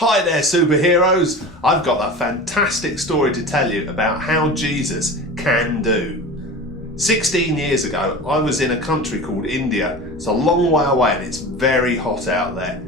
Hi there, superheroes! I've got a fantastic story to tell you about how Jesus can do. 16 years ago, I was in a country called India. It's a long way away and it's very hot out there.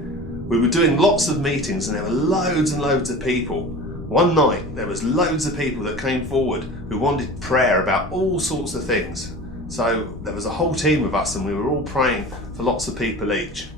We were doing lots of meetings and there were loads and loads of people. One night, there was loads of people that came forward who wanted prayer about all sorts of things. So there was a whole team of us and we were all praying for lots of people each.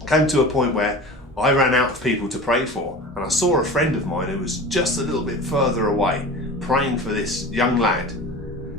It came to a point where I ran out of people to pray for, and I saw a friend of mine who was just a little bit further away praying for this young lad.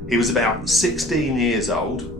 He was about 16 years old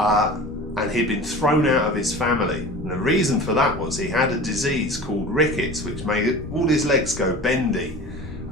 and he'd been thrown out of his family, and the reason for that was he had a disease called Rickets which made all his legs go bendy.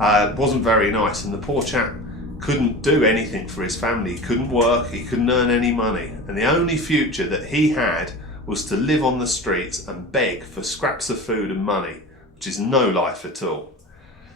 It wasn't very nice, and the poor chap couldn't do anything for his family. He couldn't work, he couldn't earn any money, and the only future that he had was to live on the streets and beg for scraps of food and money, which is no life at all.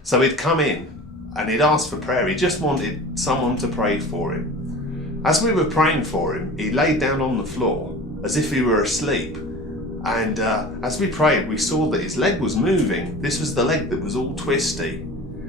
So he'd come in and he'd asked for prayer. He just wanted someone to pray for him. As we were praying for him, he laid down on the floor as if he were asleep. And as we prayed, we saw that his leg was moving. This was the leg that was all twisty.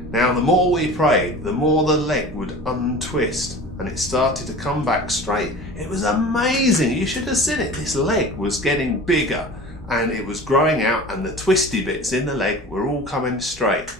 Now, the more we prayed, the more the leg would untwist and it started to come back straight. It was amazing. You should have seen it. This leg was getting bigger and it was growing out, and the twisty bits in the leg were all coming straight.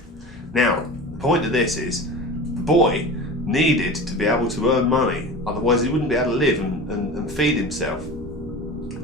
Now, the point of this is the boy needed to be able to earn money, otherwise he wouldn't be able to live and feed himself.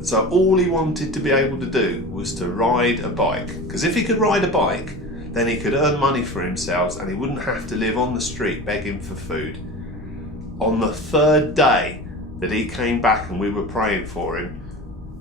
So all he wanted to be able to do was to ride a bike, because if he could ride a bike, then he could earn money for himself and he wouldn't have to live on the street begging for food. On the third day that he came back and we were praying for him,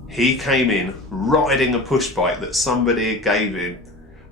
he came in riding a push bike that somebody gave him.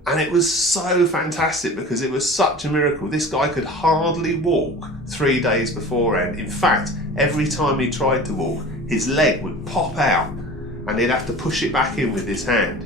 And it was so fantastic because it was such a miracle. This guy could hardly walk 3 days beforehand. In fact, every time he tried to walk, his leg would pop out and he'd have to push it back in with his hand.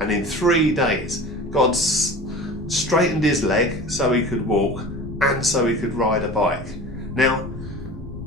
And in 3 days, God straightened his leg so he could walk and so he could ride a bike. Now,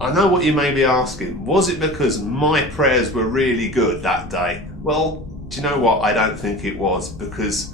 I know what you may be asking. Was it because my prayers were really good that day? Well, do you know what? I don't think it was, because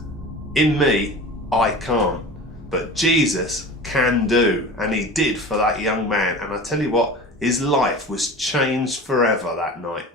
in me, I can't. But Jesus can do, and he did for that young man. And I tell you what, his life was changed forever that night.